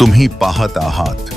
तुम्ही पाहत आहात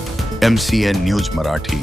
MCN न्यूज मराठी।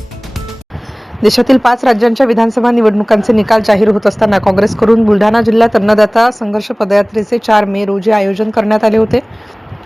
देशातील 5 राज्यांच्या विधानसभा निवडणुकांचे निकाल जाहीर होत असताना काँग्रेसकडून बुलढाणा जिल्ह्यात अन्नदाता संघर्ष पदयात्रेचे 4 मे रोजी आयोजन करण्यात आले होते।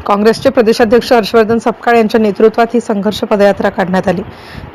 काँग्रेसचे प्रदेशाध्यक्ष हर्षवर्धन सपकाळ यांच्या नेतृत्वात ही संघर्ष पदयात्रा काढण्यात आली।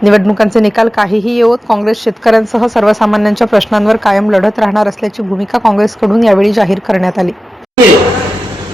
निवडणुकांचे निकाल काहीही येवोत, काँग्रेस शेतकऱ्यांसह सर्वसामान्यांच्या प्रश्नांवर कायम लढत राहणार असल्याची भूमिका काँग्रेसकडून यावेळी जाहीर करण्यात आली।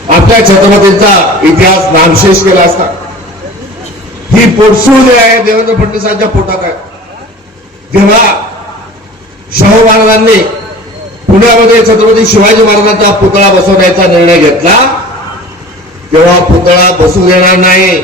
आपल्या छत्रपतींचा इतिहास नामशेष केला असता ही पोटसूळ जे आहे देवेंद्र फडणवीसांच्या पोटात आहे। जेव्हा शाहू महाराजांनी पुण्यामध्ये छत्रपती शिवाजी महाराजांचा पुतळा बसवण्याचा निर्णय घेतला तेव्हा पुतळा बसू देणार नाही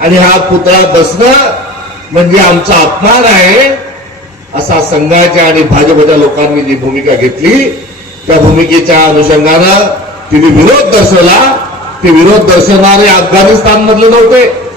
आणि हा पुतळा बसणं म्हणजे आमचा अपमान आहे असा संघाच्या आणि भाजपच्या लोकांनी जी भूमिका घेतली त्या भूमिकेच्या अनुषंगानं तिने विरोध दर्शवला। ते विरोध दर्शवणारे अफगाणिस्तान मधले नव्हते,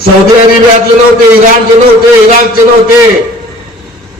सौदी अरेबियातले नव्हते, इराणचे नव्हते, इराकचे नव्हते,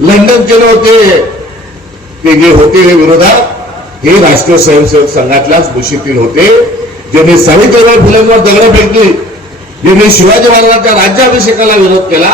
लंडनचे नव्हते। ते जे होते हे विरोधात हे राष्ट्रीय स्वयंसेवक संघातल्याच मुशीतील होते, ज्यांनी सावित्रीबाई फुलेंवर दगड फेकली, ज्यांनी शिवाजी महाराजांच्या राज्याभिषेकाला विरोध केला,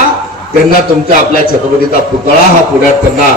त्यांना तुमच्या आपल्या छत्रपतीचा पुतळा हा पुण्यात त्यांना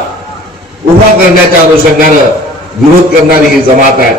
उभा करण्याच्या अनुषंगानं विरोध करणारी ही जमात आहे।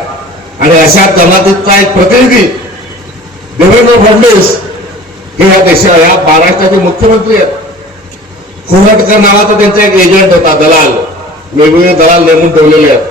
आणि अशा जमातीचा एक प्रतिनिधी देवेंद्र फडणवीस हे या या महाराष्ट्राचे मुख्यमंत्री आहेत। खोरटकर नावाचा त्यांचा एक एजंट होता, दलाल, वेगवेगळे दलाल नेमून ठेवलेले आहेत।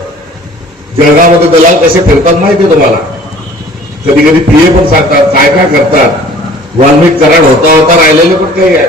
जळगावमध्ये दलाल कसे फिरतात माहिती आहे तुम्हाला, कधी कधी पीए पण सांगतात, काय काय करतात, वाल्मिक कराड होता होता राहिलेले पण काही आहे।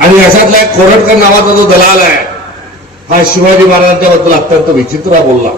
आणि अशातला एक खोरटकर नावाचा जो दलाल आहे हा शिवाजी महाराजांच्या बद्दल अत्यंत विचित्र बोलला।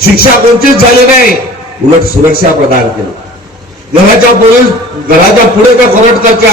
शिक्षा कोणतीच झाली नाही, उलट सुरक्षा प्रदान केली। घराच्या पुढे त्या खोरटकरच्या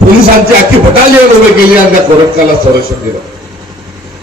पोलिसांची अख्खी बटालियन उभी केली आणि त्या खोरटकरला संरक्षण दिलं।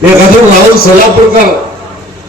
एक अजून राहुल सोलापूरकर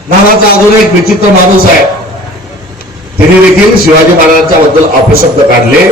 नावाचा अजून एक विचित्र माणूस आहे, त्यांनी देखील शिवाजी महाराजांच्या बद्दल अपशब्द काढले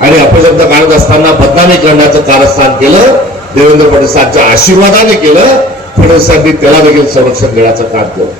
आणि अपशब्द काढत असताना बदनामी करण्याचं कारस्थान केलं। देवेंद्र फडणवीसांच्या आशीर्वादाने केलं, फडणवीसांनी त्याला देखील संरक्षण देण्याचं काम केलं।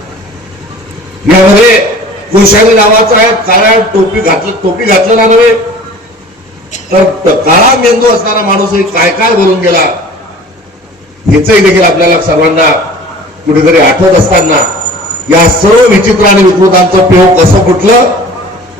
यामध्ये कोश्यारी नावाचा आहे, काळ्या टोपी घातलं ना नव्हे तर काळा मेंदू असणारा माणूस काय काय बोलून गेला हेचही देखील आपल्याला सर्वांना कुठेतरी आठवत असताना या सर्व विचित्र आणि विकृतांचं पेव कसं फुटलं।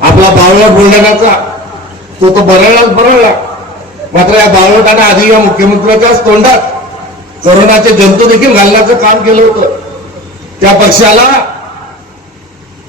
आपला बावळट बुलढाण्याचा तो बरळला, मात्र या बावळटाने आधी या मुख्यमंत्र्याच्याच तोंडात कोरोनाचे जंतू देखील घालण्याचं काम केलं होतं। त्या पक्षाला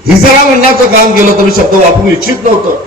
हिजडा म्हणण्याचं काम केलं तरी शब्द वापरू इच्छित नव्हतं।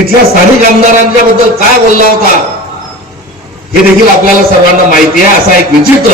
इथल्या स्थानिक आमदारांच्या बद्दल काय बोलला होता हे देखील आपल्याला सर्वांना माहिती आहे। असा एक विचित्र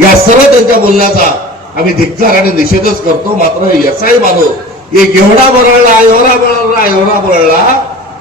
या सर्व त्यांच्या बोलण्याचा आम्ही धिक्कार आणि निषेधच करतो। मात्र याचाही माणूस एक एवढा बरळला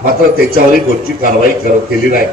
मात्र त्याच्यावरही कोणती कारवाई केली नाही।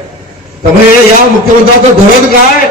त्यामुळे या मुख्यमंत्र्यांचं धोरण काय,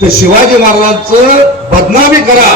ते शिवाजी महाराजांचं बदनामी करा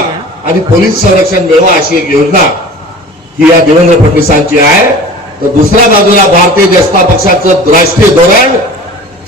आणि पोलीस संरक्षण मिळवा अशी एक योजना ही या देवेंद्र फडणवीसांची आहे। तर दुसऱ्या बाजूला भारतीय जनता पक्षाचं राष्ट्रीय धोरण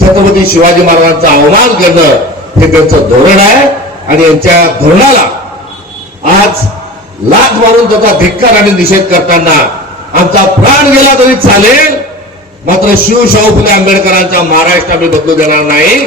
छत्रपती शिवाजी महाराजांचा अवमान करणं हे त्यांचं धोरण आहे। आणि यांच्या धोरणाला आज लाथ मारून त्याचा धिक्कार आणि निषेध करताना आमचा प्राण गेला तरी चालेल, मात्र शाहू फुले आंबेडकरांचा महाराष्ट्र आम्ही बदलू देणार नाही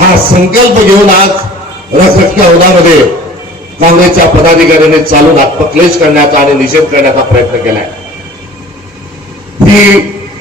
हा संकल्प घेऊन आज रखरखत्या उन्हामध्ये काँग्रेसच्या पदाधिकाऱ्यांनी चालून आत्मक्लेश करण्याचा आणि निषेध करण्याचा प्रयत्न केलाय। ही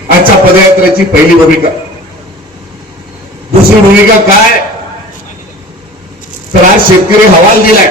आजच्या पदयात्रेची पहिली भूमिका। दुसरी भूमिका काय तर आज शेतकरी हवाल दिलाय,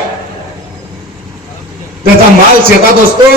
त्याचा माल शेतात असतो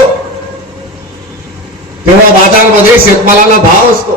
तेव्हा बाजारमध्ये शेतमालाला भाव असतो।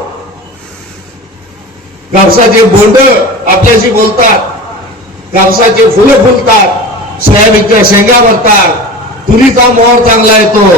कापसाचे बोंड आपल्याशी बोलतात, कापसाचे फुलं फुलतात, सोयाबीनच्या शेंगा भरतात, तुरीचा मोहर चांगला येतो,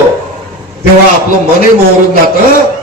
तेव्हा आपलं मनही मोहरून जातं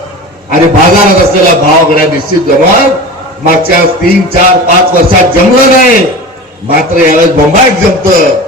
आणि बाजारात असलेला भाव गड्या निश्चित जमत मागच्या 3, 4, 5 वर्षात जमलं नाही, मात्र यावेळेस बंबाईत जमतं।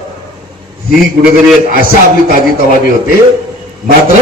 ही कुठेतरी एक आशा आपली ताजी तवानी होते। मात्र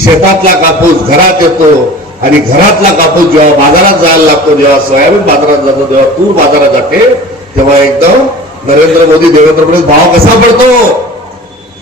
शेतातला कापूस घरात येतो आणि घरातला कापूस जेव्हा बाजारात जायला लागतो, जेव्हा सोयाबीन बाजारात जातो, जेव्हा तूर बाजारात जाते, तेव्हा एकदम नरेंद्र मोदी देवेंद्र फडणवीस भाव कसा पडतो।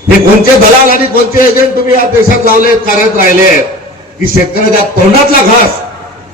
हे कोणते दलाल आणि कोणते एजंट तुम्ही या देशात लावले कार्यरत राहिले, की शेतकऱ्याच्या तोंडातला घास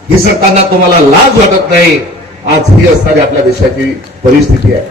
घिसटताना तुम्हाला लाज वाटत नाही. आज ही असणारी आपल्या देशाची परिस्थिती आहे.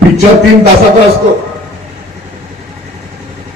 पिक्चर 3 तासाचा असतो,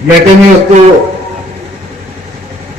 मॅटेनी असतो,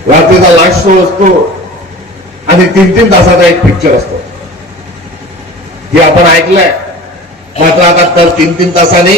रात्रीचा लास्ट शो असतो आणि 3-3 तासाचा एक पिक्चर असतो. हे आपण ऐकलंय. मात्र आता तर 3-3 तासाने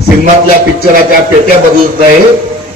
सिनेमातल्या पिक्चराच्या पेट्या बदलत नाही.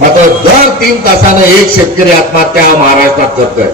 मात्र दर 3 तासाने एक शेतकरी आत्महत्या महाराष्ट्रात करतोय.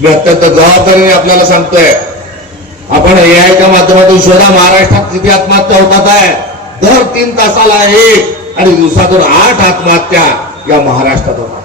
मी अत्यंत जबाबदारीने आपल्याला सांगतोय, आपण एआयच्या माध्यमातून शोधा महाराष्ट्रात किती आत्महत्या होतात आहे. दर 3 तासाला एक आणि दिवसातून 8 आत्महत्या या महाराष्ट्रात होतात.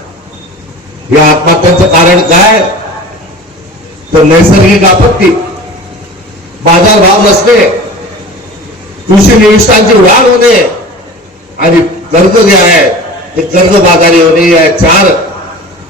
या आत्महत्यांचं कारण काय? तर नैसर्गिक आपत्ती, बाजारभाव नसणे, कृषी निविष्ठांची वाढ होणे आणि कर्ज जे आहे ते कर्जबाजारी होणे, या 4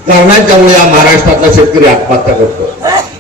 कारणांच्यामुळे या महाराष्ट्रातला शेतकरी आत्महत्या करतो.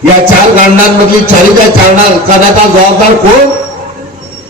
या 4 कारणांमधली 4च्या कारणाचा जबाबदार कोण?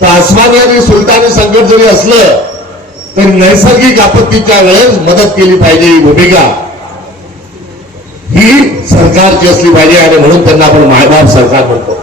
तर आसमानी आणि सुलतानी संकट जरी असलं तरी नैसर्गिक आपत्तीच्या वेळेस मदत केली पाहिजे ही भूमिका ही सरकारची असली पाहिजे. आणि म्हणून त्यांना आपण मायबाप सरकार म्हणतो.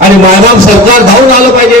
आणि मायबाप सरकार धावून आलं पाहिजे.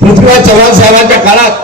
पृथ्वीराज चव्हाण साहेबांच्या काळात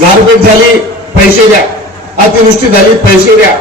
गारपीट झाली, पैसे द्या. अतिवृष्टी झाली, पैसे द्या.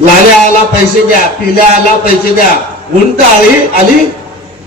लाल्या आला, पैसे द्या. पिल्या आला, पैसे द्या. उंट आली,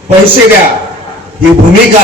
पैसे द्या. ही भूमिका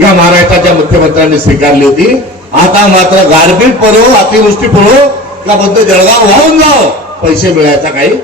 या महाराष्ट्राच्या मुख्यमंत्र्यांनी स्वीकारली होती. आता मात्र गारपीट पडो, अतिवृष्टी पडो का बद्द जळगाव वाहून जाओ, पैसे मिळायचा काही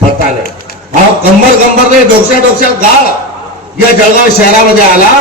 पत्ता नाही. हा कंबर नाही, डोक्यात गाळ या जळगाव शहरामध्ये आला.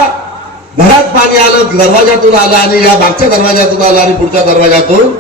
घरात पाणी आलं, दरवाजातून आलं आणि या मागच्या दरवाजातून आलं आणि पुढच्या दरवाजातून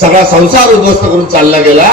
सगळा संसार उद्ध्वस्त करून चालला गेला.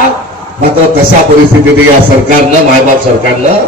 मात्र तशा परिस्थितीत या सरकारनं, मायबाप सरकारनं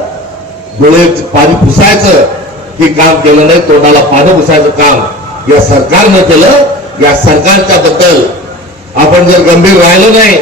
डोळे पाणी पुसायचं हे काम केलं नाही. तोंडाला पाणी पुसायचं काम या सरकारनं केलं. या सरकारच्या बद्दल आपण जर गंभीर राहिलो नाही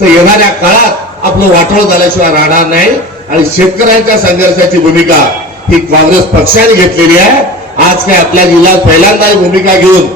तर येणाऱ्या काळात आपलं वाटोळ झाल्याशिवाय राहणार नाही. आणि शेतकऱ्यांच्या संघर्षाची भूमिका ही काँग्रेस पक्षाने घेतलेली आहे. आज काय आपल्या जिल्ह्यात पहिल्यांदा ही भूमिका घेऊन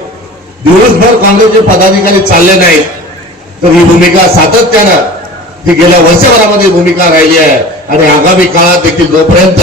दिवसभर काँग्रेसचे पदाधिकारी चालले नाहीत. तर ही भूमिका सातत्यानं ही गेल्या वर्षभरामध्ये भूमिका राहिली आहे. आणि आगामी काळात देखील जोपर्यंत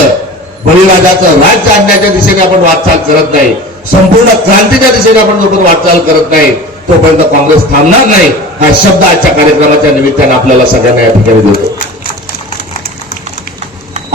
बळीराजाचं राज्य आणण्याच्या दिशेने आपण वाटचाल करत नाही, संपूर्ण क्रांतीच्या दिशेने आपण जोपर्यंत वाटचाल करत नाही तोपर्यंत काँग्रेस थांबणार नाही. हा शब्द आजच्या कार्यक्रमाच्या निमित्तानं आपल्याला सगळ्यांना या ठिकाणी देतो.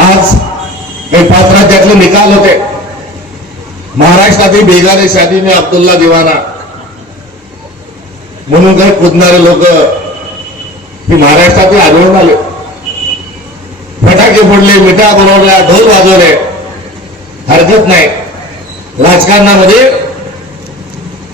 आज काही 5 राज्यातले निकाल होते. महाराष्ट्रातील बेगाने शादी में अब्दुल्ला दिवाना म्हणून काही कुदणारे लोक ही महाराष्ट्रातील आढळून आले. फटाके फोडले, मिठ्या बनवल्या, ढोल वाजवले, हरकत नाही. राजकारणामध्ये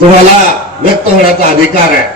तुम्हाला व्यक्त होण्याचा अधिकार आहे.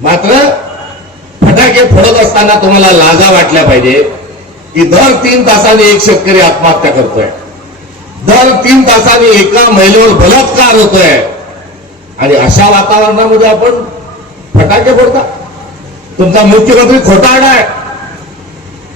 मात्र फटाके फोडत असताना तुम्हाला लाजा वाटल्या पाहिजे की दर 3 तासांनी एक शेतकरी आत्महत्या करतोय, दर 3 तासांनी एका महिलेवर बलात्कार होतोय. आणि अशा वातावरणामध्ये आपण फटाके फोडता. तुमचा मुख्यमंत्री खोटारडा आहे.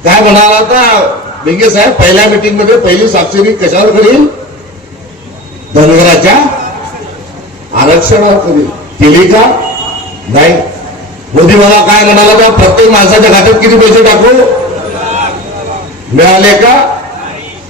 काय म्हणाला होता बेंगे साहेब पहिल्या मीटिंग मध्ये? पहिली स्वाक्षरी कशावर करील? धनगराच्या आरक्षणावर करील. केली का? नाही. मोदी मला काय म्हणाला होता? प्रत्येक माणसाच्या खात्यात किती पैसे टाकू? मिळाले का?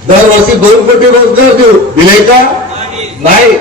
दरवर्षी 2 कोटी रोजगार देऊ. दिले का? नाही.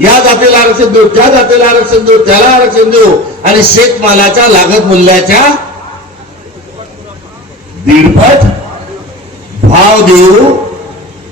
या जातीला आरक्षण देऊ, त्या जातीला आरक्षण देऊ, त्याला आरक्षण देऊ आणि शेतमालाच्या लागत मूल्याच्या 1.5 भाव देऊ.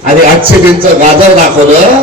आणि आजचे दिनचं गाजर दाखवलं.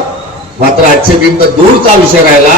मात्र आजचे दिन तर दूरचा विषय राहिला.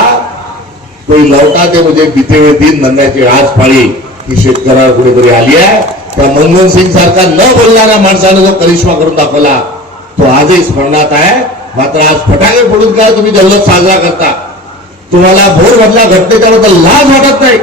कोई लौटा दे मुझे बीते हुए दिन म्हणण्याची आज पाळी ही शेतकऱ्यावर कुठेतरी आली आहे. त्या मनमोहन सिंग सारखा न बोलणाऱ्या माणसाने जो करिश्मा करून दाखवला तो आजही स्मरणात आहे. मात्र आज फटाके फोडून काय तुम्ही जल्लोष साजरा करता? तुम्हाला भोरमधल्या घटनेच्याबद्दल लाज वाटत नाही?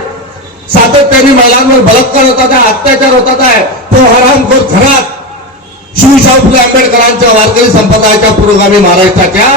सातत्याने महिलांवर बलात्कार होतात आहे, अत्याचार होतात आहे. तो हरामखोर घरात शिवशाहू फुले आंबेडकरांच्या वारकरी संप्रदायाच्या पुरोगामी महाराष्ट्राच्या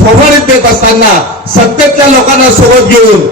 फोफाडीत देत असताना सत्तेतल्या लोकांना सोबत घेऊन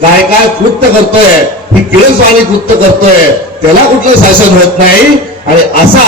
काय काय कृत्य करतोय, ही किळसवाणी कृत्य करतोय. त्याला कुठलं शासन होत नाही. आणि असा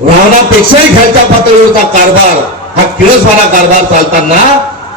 रावणापेक्षाही खालच्या पातळीवरचा कारभार, हा किळसवाणा कारभार चालताना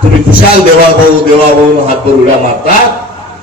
तुम्ही खुशाल देवाभाऊ देवाभाऊ हातभर उड्या मारतात.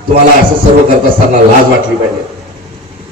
तुम्हाला असं सर्व करत असताना लाज वाटली पाहिजे.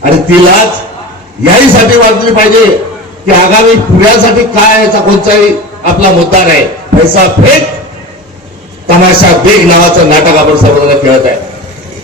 आणि ती लाज याहीसाठी वाटली पाहिजे की आगामी पुढ्यासाठी काय याचा कोणताही आपला मुद्दा नाही. पैसा फेक तमाशा देख नावाचं नाटक आपण सर्वजण खेळत आहे.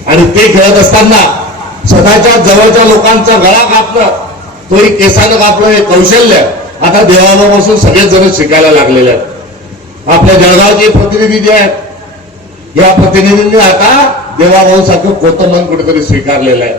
आणि ते खेळत असताना स्वतःच्या जवळच्या लोकांचा गळा कापणं, तोही केसानं कापणं हे कौशल्य आता देवाबापासून सगळेच जण शिकायला लागलेले आहेत. आपल्या जळगावचे प्रतिनिधी जे आहेत या प्रतिनिधींनी आता देवाभाऊ सारखं कोतमन कुठेतरी स्वीकारलेलं आहे.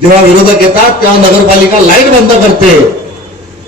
जेव्हा विरोधक येतात तेव्हा नगरपालिका लाईट बंद करते.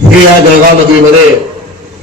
हे या जळगाव नगरीमध्ये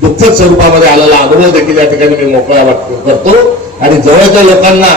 दुःखद स्वरूपामध्ये आलेला अनुभव देखील या ठिकाणी मी मोकळा करतो. आणि जवळच्या लोकांना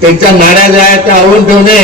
त्यांच्या नाड्या ज्या आहेत त्या आवळून ठेवणे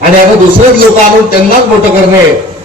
आणि आता दुसरेच लोक आणून त्यांनाच मोठं करणे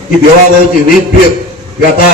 की देवाभाऊची रीत भीत आता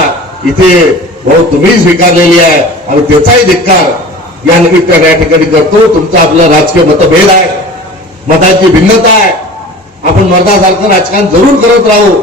इथे भाऊ तुम्ही स्वीकारलेली आहे आणि त्याचाही धिक्कार या निमित्ताने या ठिकाणी करतो. तुमचं आपलं राजकीय मतभेद आहे, मतांची भिन्नता आहे. आपण मर्दासारखं राजकारण जरूर करत राहू,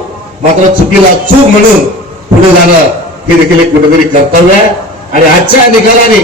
मात्र चुकीला चूक म्हणून पुढे जाणं हे देखील एक कुठेतरी कर्तव्य आहे. आणि आजच्या निकालाने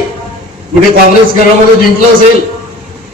कुठे काँग्रेस केरळमध्ये जिंकलं असेल,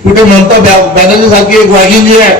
कुठे ममता बॅनर्जी सारखी एक वाघिणी आहे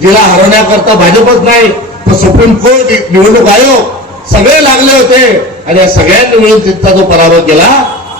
जिला हरवण्याकरता भाजपच नाही तर सुप्रीम कोर्ट, निवडणूक आयोग सगळे लागले होते आणि या सगळ्यांनी मिळून तिथचा जो पराभव केला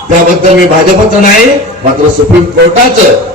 त्याबद्दल मी भाजपचं नाही मात्र सुप्रीम कोर्टाचं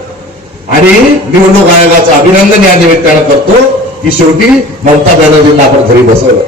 आणि निवडणूक आयोगाचं अभिनंदन या निमित्तानं करतो की शेवटी ममता बॅनर्जींना आपण घरी बसवलं.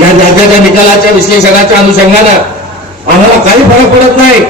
या राज्याच्या निकालाच्या विश्लेषणाच्या अनुषंगानं आम्हाला काही फरक पडत नाही.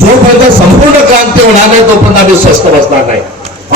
जोपर्यंत संपूर्ण क्रांती होणार नाही तोपर्यंत आम्ही स्वस्थ बसणार नाही.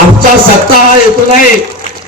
आमचा सत्ता हा हेतू नाही.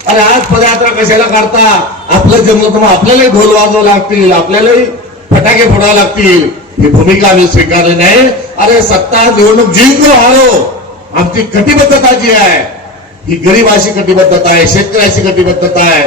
अरे आज पदयात्रा कशाला काढता, आपलं जमलं तर मग आपल्यालाही ढोल वाजवावं लागतील, आपल्यालाही फटाके फोडावे लागतील, ही भूमिका आम्ही स्वीकारली नाही. अरे सत्ता निवडणूक जिंकू हारो आमची कटिबद्धता जी आहे ही गरीबाशी कटिबद्धता आहे, शेतकऱ्याशी कटिबद्धता आहे,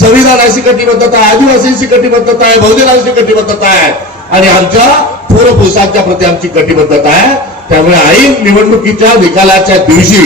संविधानाशी कटिबद्धता आहे, आदिवासींची कटिबद्धता आहे, बहुजनांची कटिबद्धता आहे आणि आमच्या थोरपुरुषांच्या प्रती आमची कटिबद्धता आहे. त्यामुळे ऐन निवडणुकीच्या निकालाच्या दिवशी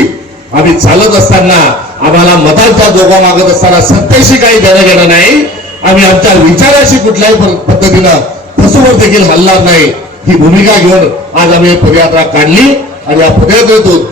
आम्ही चालत असताना आम्हाला मतांचा जोगा मागत असताना सत्तेशी काही देणं घेणं नाही. आम्ही आमच्या विचाराशी कुठल्याही पद्धतीनं फसवून देखील हलणार नाही ही भूमिका घेऊन आज आम्ही पदयात्रा काढली. आणि या पदयात्रेतून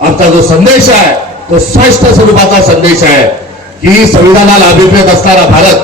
आमचा जो संदेश आहे तो स्पष्ट स्वरूपाचा संदेश आहे की संविधानाला अभिप्रेत असणारा भारत,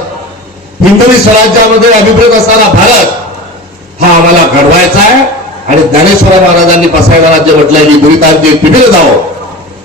हिंदवी स्वराज्यामध्ये अभिप्रेत असणारा भारत हा आम्हाला घडवायचा आहे. आणि ज्ञानेश्वर महाराजांनी पसायला राज्य म्हटलंय की दुरितांचे पिढील जाओ,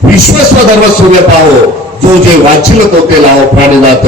विश्वस्व धर्म सूर्य पाहो, जो जे वाचिल तो ते लावो प्राणी जात,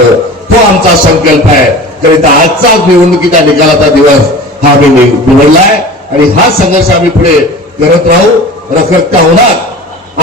तो आमचा संकल्प आहे. करिता आजचा निवडणुकीच्या निकालाचा दिवस हा आम्ही निवडलाय आणि हा संघर्ष आम्ही पुढे करत राहू. रखरखत्या होणार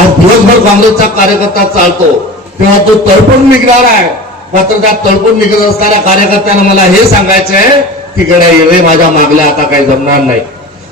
आज दिवसभर काँग्रेसचा कार्यकर्ता चालतो तेव्हा तो तळपून निघणार आहे. मात्र त्या तळपून निघत असणाऱ्या कार्यकर्त्यांना मला हे सांगायचं आहे की गड्या येणे माझ्या मागल्या आता काही जमणार नाही.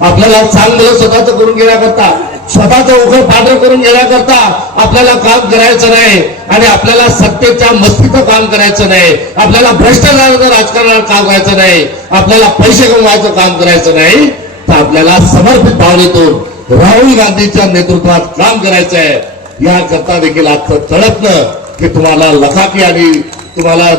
आपल्याला चांगलं स्वतःच करून घेण्याकरता, स्वतःचं उघड पांढरं करून घेण्याकरता आपल्याला काम करायचं नाही आणि आपल्याला सत्तेच्या मस्तीचं काम करायचं नाही, आपल्याला भ्रष्टाचाराचं राजकारणात काम करायचं नाही, आपल्याला पैसे कमवायचं काम करायचं नाही, तर आपल्याला समर्पित भावनेतून राहुल गांधीच्या नेतृत्वात काम करायचं आहे. याकरता देखील आजचं तळपणं हे तुम्हाला लखाकी आणि तुम्हाला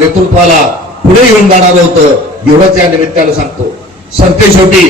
नेतृत्वाला पुढे घेऊन जाणार होतं एवढंच या निमित्तानं सांगतो. सरते शेवटी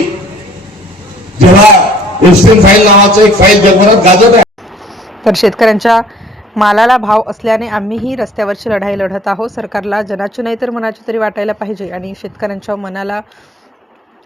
जेव्हा एप्स्टीन फाईल नावाचं एक फाईल जगभरात गाजत आहे तर शेतकऱ्यांच्या मालाला भाव असल्याने आम्हीही रस्त्यावरची लढाई लढत आहोत. सरकारला जनाची नाही तर मनाची तरी वाटायला पाहिजे आणि शेतकऱ्यांच्या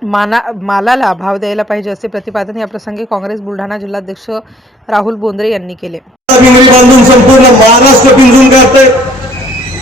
मालाला भाव द्यायला पाहिजे असे प्रतिपादन या प्रसंगी काँग्रेस बुलढाणा जिल्हाध्यक्ष राहुल बोंद्रे यांनी केले. बांधून संपूर्ण महाराष्ट्र पिंजून काढते.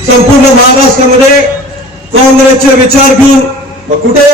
संपूर्ण महाराष्ट्रामध्ये काँग्रेसचे विचार घेऊन कुठे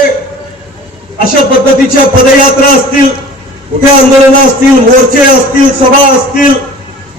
अशा पद्धतीच्या पदयात्रा असतील, कुठे आंदोलनं असतील, मोर्चे असतील, सभा असतील,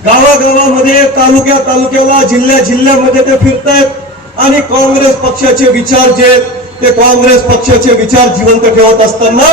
गावागावामध्ये तालुक्याला जिल्ह्यामध्ये ते फिरतायत आणि काँग्रेस पक्षाचे विचार जे ते काँग्रेस पक्षाचे विचार जिवंत ठेवत असताना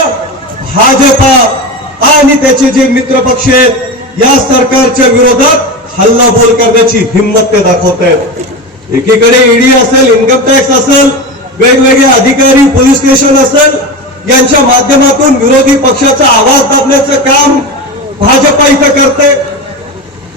भाजपा आणि त्याचे जे मित्र पक्ष आहेत या सरकारच्या विरोधात हल्लाबोल करण्याची हिंमत ते दाखवत आहेत. एकीकडे ईडी असेल, इन्कम टॅक्स असेल, वेगवेगळे अधिकारी, पोलीस स्टेशन असेल, यांच्या माध्यमातून विरोधी पक्षाचा आवाज दाबण्याचं काम भाजपा इथं करते.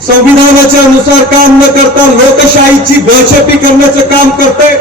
संविधानाच्या अनुसार काम न करता लोकशाहीची गळचेपी करण्याचं काम करते.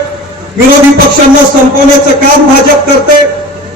विरोधी पक्षांना संपवण्याचं काम भाजप करते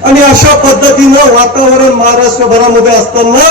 आणि अशा पद्धतीनं वातावरण महाराष्ट्रभरामध्ये असताना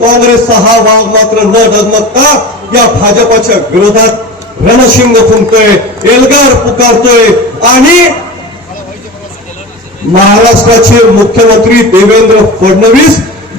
काँग्रेसचा हा वाघ मात्र न डगमगता या भाजपाच्या विरोधात रणशिंग फुंकतोय, एल्गार पुकारतोय आणि महाराष्ट्राचे मुख्यमंत्री देवेंद्र फडणवीस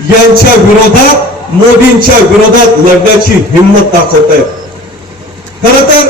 यांच्या विरोधात, मोदींच्या विरोधात लढण्याची हिंमत दाखवत आहेत. खर तर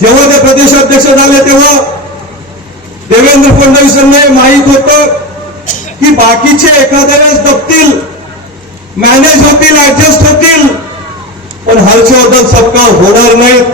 जेव्हा ते प्रदेशाध्यक्ष झाले तेव्हा देवेंद्र फडणवीसांना माहित होतं की बाकीचे एखाद्या वेळेस दबतील, मॅनेज होतील, ऍडजस्ट होतील, पण हर्षवर्धन सपकाळ होणार नाहीत.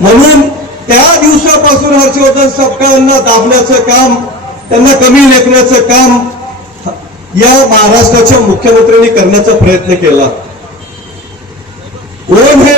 म्हणून त्या दिवसापासून हर्षवर्धन सपकाळांना दाबण्याचं काम, त्यांना कमी लेखण्याचं काम या महाराष्ट्राच्या मुख्यमंत्र्यांनी करण्याचा प्रयत्न केला. कोण हे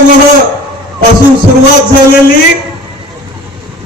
पासून सुरुवात झालेली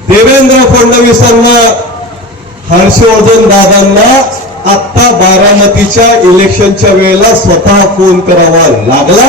देवेंद्र फडणवीसांना हर्षवर्धन दादांना आता बारामतीच्या इलेक्शनच्या वेळेला स्वतः फोन करावा लागला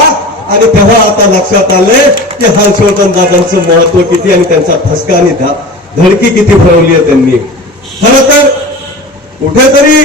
आणि तेव्हा आता लक्षात आलंय की हर्षवर्धन दादांचं महत्व किती आणि त्यांचा ठसका आणि धडकी किती फळवली आहे त्यांनी. खरं तर कुठेतरी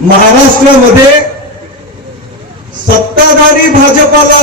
महाराष्ट्रामध्ये सत्ताधारी भाजपाला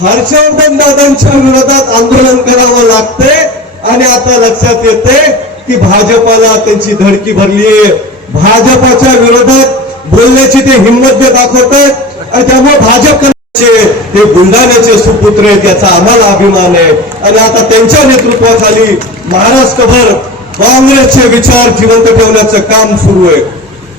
हर्षवर्धन दादांच्या विरोधात आंदोलन करावं लागतंय आणि आता लक्षात येते की भाजपाला त्यांची धडकी भरलीये. भाजपाच्या विरोधात बोलण्याची ते हिंमत जे दाखवतात आणि त्यामुळे भाजप ते बुलढाण्याचे सुपुत्र आहेत याचा आम्हाला अभिमान आहे. आणि आता त्यांच्या नेतृत्वाखाली महाराष्ट्रभर काँग्रेसचे विचार जिवंत ठेवण्याचं काम सुरू आहे.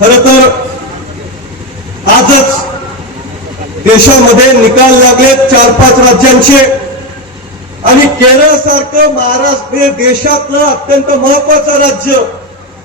खरं तर आजच देशामध्ये निकाल लागले 4-5 राज्यांचे आणि केरळ सारखं महाराष्ट्र देशातलं अत्यंत महत्वाचं राज्य,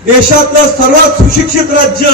देशातलं सर्वात सुशिक्षित राज्य,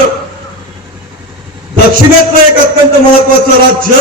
दक्षिणेतलं एक अत्यंत महत्वाचं राज्य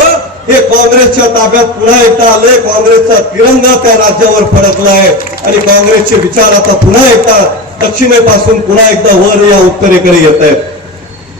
हे काँग्रेसच्या ताब्यात पुन्हा एकदा आलंय. काँग्रेसचा तिरंगा त्या राज्यावर फडकलाय आणि काँग्रेसचे विचार आता पुन्हा एकदा दक्षिणेपासून पुन्हा एकदा वर या उत्तरेकडे येत आहेत.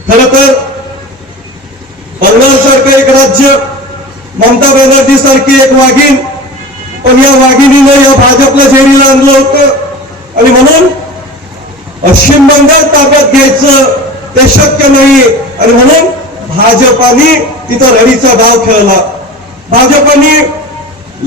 खरं तर बंगाल सारखं एक राज्य, ममता बॅनर्जी सारखी एक वाघीण, पण या वाघिणीनं या भाजपला झेरीला आणलं होतं आणि म्हणून पश्चिम बंगाल ताब्यात घ्यायचं ते शक्य नाही आणि म्हणून भाजपाने तिथं रडीचा डाव खेळला. भाजपाने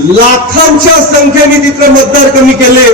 लाखांच्या संख्येने तिथले मतदार कमी केले.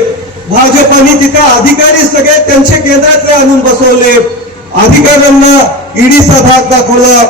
भाजपाने तिथं अधिकारी सगळे त्यांचे केंद्रातले आणून बसवले. अधिकाऱ्यांना ईडीचा धाक दाखवला.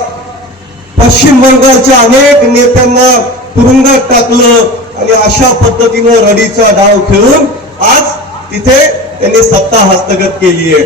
पश्चिम बंगालच्या अनेक नेत्यांना तुरुंगात टाकलं आणि अशा पद्धतीनं रडीचा डाव खेळून आज तिथे त्यांनी सत्ता हस्तगत केली आहे.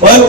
पण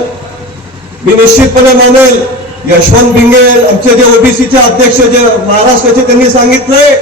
मी निश्चितपणे मानेल, यशवंत भिंगे आमचे जे ओबीसीचे अध्यक्ष जे महाराष्ट्राचे, त्यांनी सांगितलंय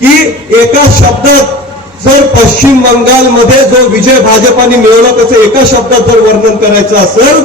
की एका शब्दात जर पश्चिम बंगालमध्ये जो विजय भाजपाने मिळवला त्याचं एका शब्दात जर वर्णन करायचं असेल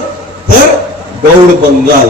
तर गौड बंगाल.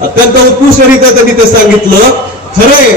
अत्यंत उत्कृष्टरित्या त्यांनी ते सांगितलं. खरे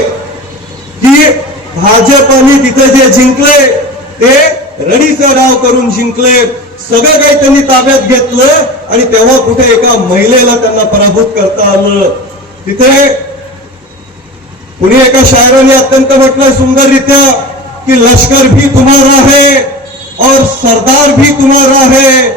की भाजपाने तिथे जे जिंकले ते रडीचा डाव करून जिंकले. सगळं काही त्यांनी ताब्यात घेतलं आणि तेव्हा कुठे एका महिलेला त्यांना पराभूत करता आलं. तिथे कुणी एका शायराने अत्यंत म्हटलं सुंदररित्या की लष्कर भी तुम्हारा है और सरदार भी तुम्हारा है,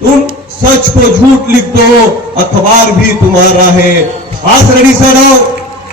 तुम सच को झूठ लिख दो, अखबार भी तुम्हारा है. हाच रडीचा डाव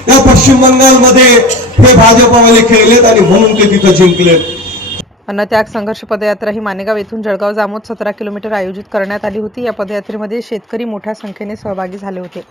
त्या पश्चिम बंगालमध्ये हे भाजपावाले खेळलेत आणि म्हणून ते तिथं जिंकलेत. अन्नत्याग संघर्ष पदयात्रा ही माणेगाव येथून जळगाव जामोद 17 किलोमीटर आयोजित करण्यात आली होती. या पदयात्रेमध्ये शेतकरी मोठ्या संख्येने सहभागी झाले होते.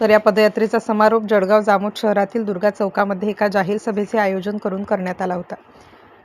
तर या पदयात्रेचा समारोप जळगाव जामोद शहरातील दुर्गा चौकामध्ये एका जाहीर सभेचे आयोजन करून करण्यात आला होता.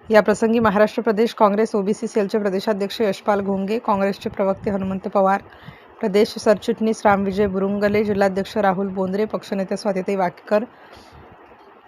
या प्रसंगी महाराष्ट्र प्रदेश काँग्रेस ओबीसी सेलचे प्रदेशाध्यक्ष यशपाल घोंगे, काँग्रेसचे प्रवक्ते हनुमंत पवार, प्रदेश सरचिटणीस रामविजय बुरुंगले, जिल्हाध्यक्ष राहुल बोंद्रे, पक्षनेते स्वातीताई वाकेकर,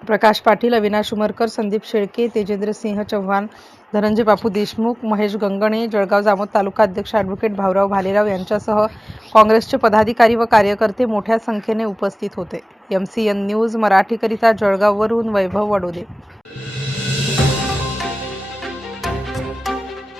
प्रकाश पाटील, अविनाश उमरकर, संदीप शेळके, तेजेंद्र सिंह चव्हाण, धनंजय बापू देशमुख, महेश गंगणे, जळगाव जामोद तालुका अध्यक्ष ॲडव्होकेट भाऊराव भालेराव यांच्यासह काँग्रेसचे पदाधिकारी व कार्यकर्ते मोठ्या संख्येने उपस्थित होते. MCN न्यूज मराठीकरिता जळगाववरून वैभव वडोदे.